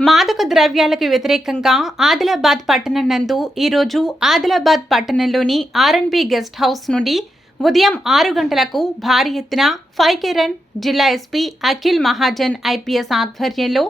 మాదక ద్రవ్యాలకు వ్యతిరేకంగా ఆదిలాబాద్ పట్టణం నందు ఈరోజు ఆదిలాబాద్ పట్టణంలోని ఆర్ఎన్బి గెస్ట్ హౌస్ నుండి ఉదయం 6 గంటలకు భారీ ఎత్తున 5K రన్ జిల్లా ఎస్పీ అఖిల్ మహాజన్ ఐపీఎస్ ఆధ్వర్యంలో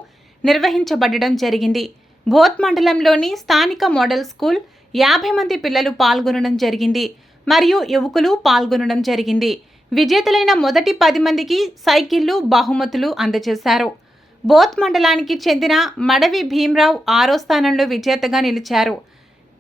నిర్వహించబడడం జరిగింది. బోత్ మండలంలోని స్థానిక మోడల్ స్కూల్ 50 మంది పిల్లలు పాల్గొనడం జరిగింది మరియు యువకులు పాల్గొనడం జరిగింది. విజేతలైన మొదటి 10 మందికి సైకిళ్లు బహుమతులు అందజేశారు. బోత్ మండలానికి చెందిన మడవి భీమరావు 6వ స్థానంలో విజేతగా నిలిచారు.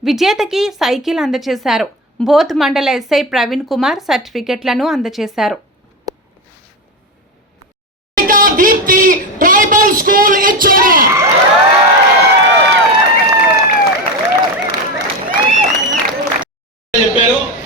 విజేతకి సైకిల్ అందజేశారు. బోత్ మండల ఎస్ఐ ప్రవీణ్ కుమార్ సర్టిఫికెట్లను అందజేశారు.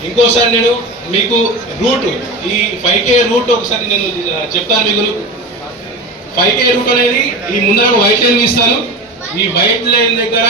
ఇంకోసారి నేను మీకు రూట్ ఈ 5K రూట్ ఒకసారి నేను చెప్తాను. మీకు 5K రూట్ అనేది ఈ ముందర వైట్ లైన్ ఇస్తాను. ఈ వైట్ లైన్ దగ్గర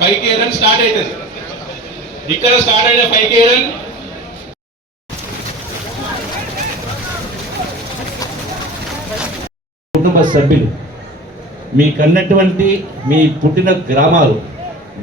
5K రన్ స్టార్ట్ అవుతుంది. ఇక్కడ స్టార్ట్ అయిన 5K రన్ కుటుంబ సభ్యులు మీకన్నటువంటి మీ పుట్టిన గ్రామాలు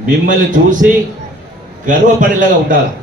మిమ్మల్ని చూసి గర్వపడేలాగా ఉండాలి.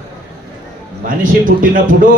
మనిషి పుట్టినప్పుడు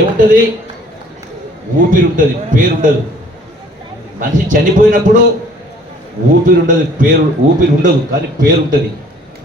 ఏముంటుంది? ఊపిరి ఉంటుంది, పేరు ఉండదు. మనిషి చనిపోయినప్పుడు ఊపిరి ఉండదు, కానీ పేరు ఉంటుంది.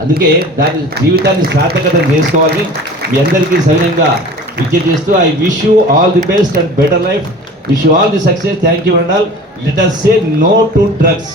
అందుకే దాని జీవితాన్ని సార్థకత చేసుకోవాలని మీ అందరికీ సవినంగా విజ్ఞప్తి చేస్తూ I wish you all the best and better life. Wish you all the success. Thank you and all. Let us say no to drugs.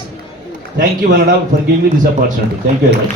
Thank you and all for giving me this opportunity. Thank you very much.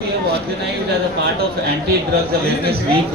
We have organized as a part of anti-drugs awareness week.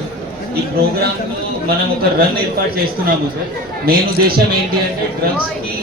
ఈ ప్రోగ్రామ్లో మనం ఒక run ఏర్పాటు చేస్తున్నాము sir. Main ఉద్దేశం ఏంటి అంటే డ్రగ్స్కి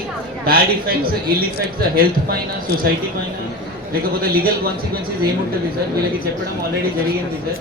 bad effects, ill effects health పైన, సొసైటీ పైన, లేకపోతే లీగల్ కాన్సిక్వెన్సెస్ ఏముంటుంది సార్ వీళ్ళకి చెప్పడం ఆల్రెడీ జరిగింది సార్.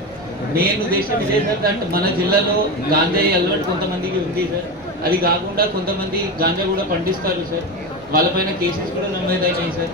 మెయిన్ ఉద్దేశం ఇదే సార్. దట్ మన జిల్లాలో గాంజా అలవాటు కొంతమందికి ఉంది సార్. అది కాకుండా కొంతమంది గాంజా కూడా పండిస్తారు సార్. వాళ్ళపైన కేసెస్ కూడా నమోదైనాయి సార్.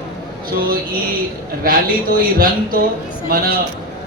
సో ఈ ర్యాలీతో, ఈ రన్తో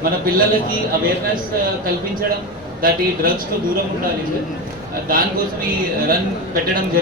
మన పిల్లలకి అవేర్నెస్ కల్పించడం, దట్ ఈ డ్రగ్స్తో దూరం ఉండాలి సార్. దానికోసం ఈ రన్ పెట్టడం జరిగింది.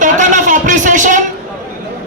Token of appreciation,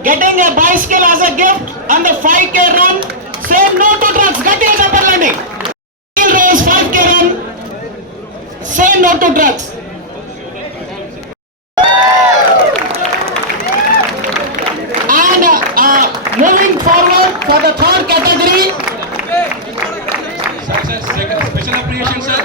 getting a bicycle as a gift on the 5K run. Say no to drugs. Gatiya cheppalandi. Race 5K run. Say no to drugs. And moving forward for the third category. special appreciation sir.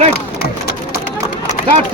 Right. Start.